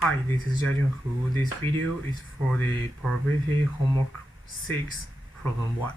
Hi, this is Jiajun Hu. This video is for the probability homework 6, problem 1.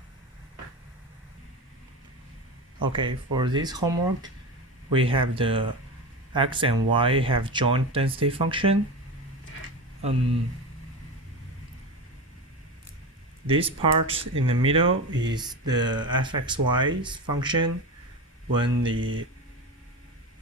Okay, for this homework, we have the x and y have joint density function. This part in the middle is the fxy's function when the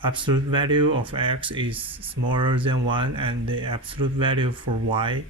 absolute value of x is smaller than 1 and the absolute value for y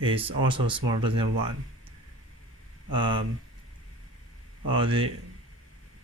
is also smaller than 1.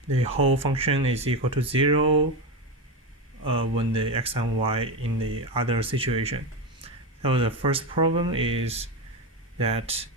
The whole function is equal to 0 when the x and y in the other situation. So the first problem is that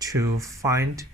to find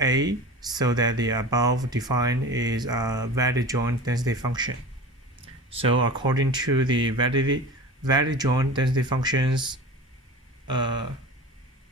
a so that the above defined is a valid joint density function. So according to the valid joint density functions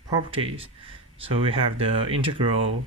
properties, so we have the integral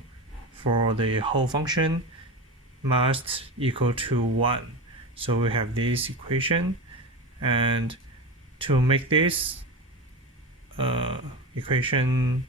for the whole function must equal to 1. So we have this equation, and to make this equation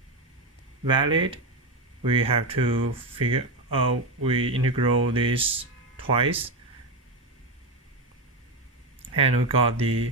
valid, we have to we integral this twice, and we got the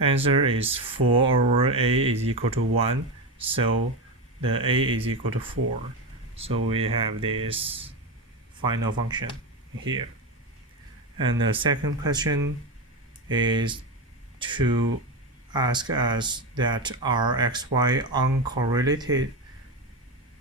answer is 4 over a is equal to 1, so the a is equal to 4. So we have this final function here. And the second question is to ask us that are xy uncorrelated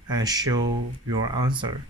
and show your answer.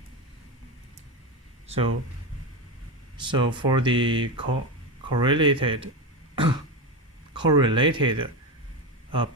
So for the correlated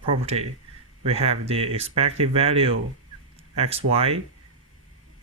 property, we have the expected value xy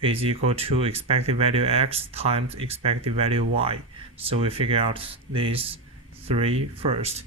is equal to expected value x times expected value y. So we figure out these three first.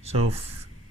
So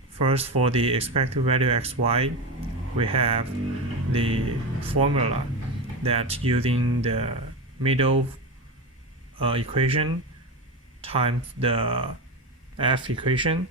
first, for the expected value xy, we have the formula that using the middle equation times the f equation,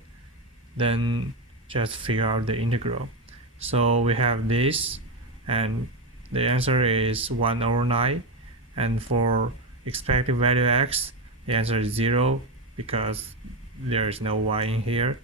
then just figure out the integral. So we have this, and the answer is 1 over 9. And for expected value x, the answer is 0 because there is no y in here.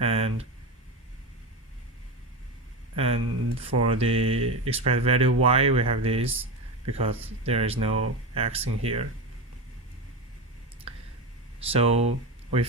And for the expected value y, we have this because there is no x in here. So we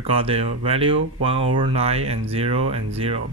got the value 1 over 9 and 0 and 0.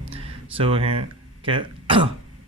So we can get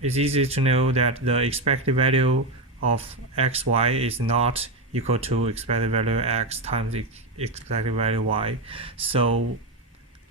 it's easy to know that the expected value of xy is not equal to expected value x times expected value y. So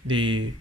the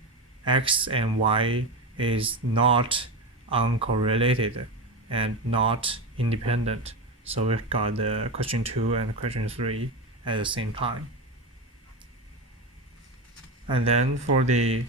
x and y is not uncorrelated and not independent. So we got the question 2 and question 3 at the same time. And then for the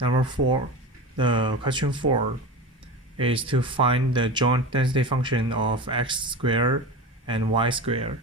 number 4, the question 4 is to find the joint density function of x squared and y squared.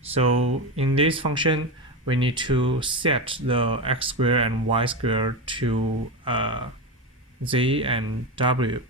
So in this function, we need to set the x squared and y squared to z and w,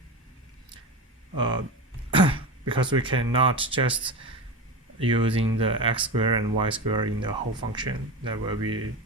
because we cannot just using the x squared and y squared in the whole function. That will be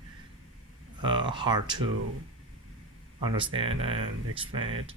hard to understand and explain it.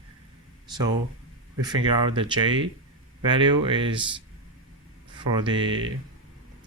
So we figure out the j value is for the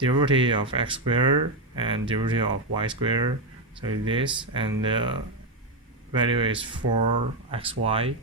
derivative of x squared and derivative of y squared. So this, and the value is 4xy,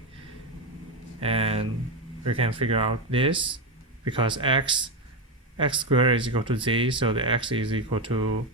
and we can figure out this because x squared is equal to z, so the x is equal to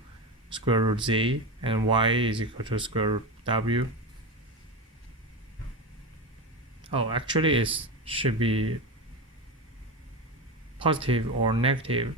square root z, and y is equal to square root w. Oh, actually it should be positive or negative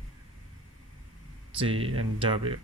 z and w,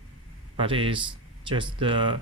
but it's just the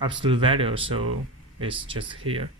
absolute value, so it's just here.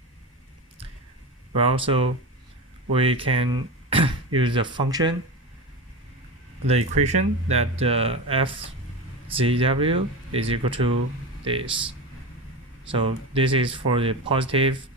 Well, so we can use the function, the equation that f ZW is equal to this. So this is for the positive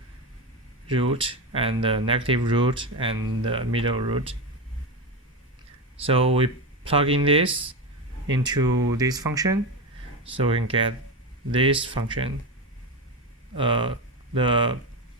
root and the negative root and the middle root. So we plug in this into this function, so we can get this function. The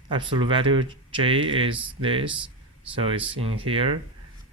absolute value j is this, so it's in here,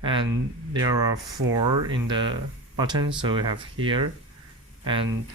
and there are 4 in the button, so we have here, and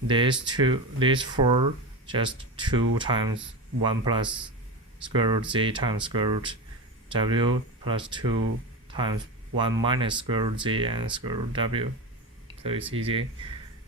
this 4 just 2 times 1 plus square root z times square root w plus 2 times 1 minus square root z and square root w. So it's easy,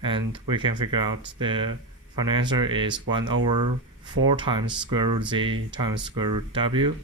and we can figure out the final answer is 1 over 4 times square root z times square root w,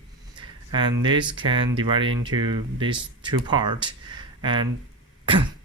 and this can divide into these 2 parts, and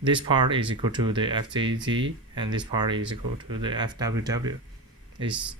this part is equal to the fzz and this part is equal to the fww. It's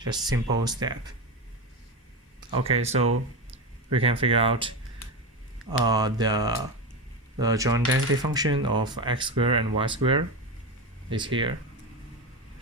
just simple step. Okay, so we can figure out the joint density function of x squared and y squared is here.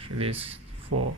So this is 4.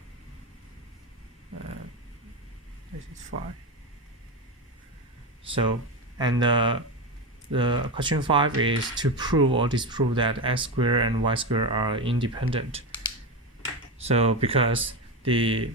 This is 5. So, and the question 5 is to prove or disprove that x squared and y squared are independent. So because the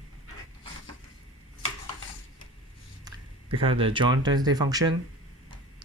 joint density function,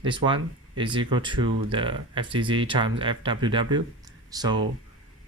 this one, is equal to the fzz times fww, so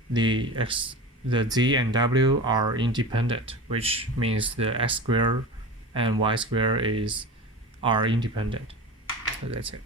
the z and w are independent, which means the x squared and y squared are independent. So that's it.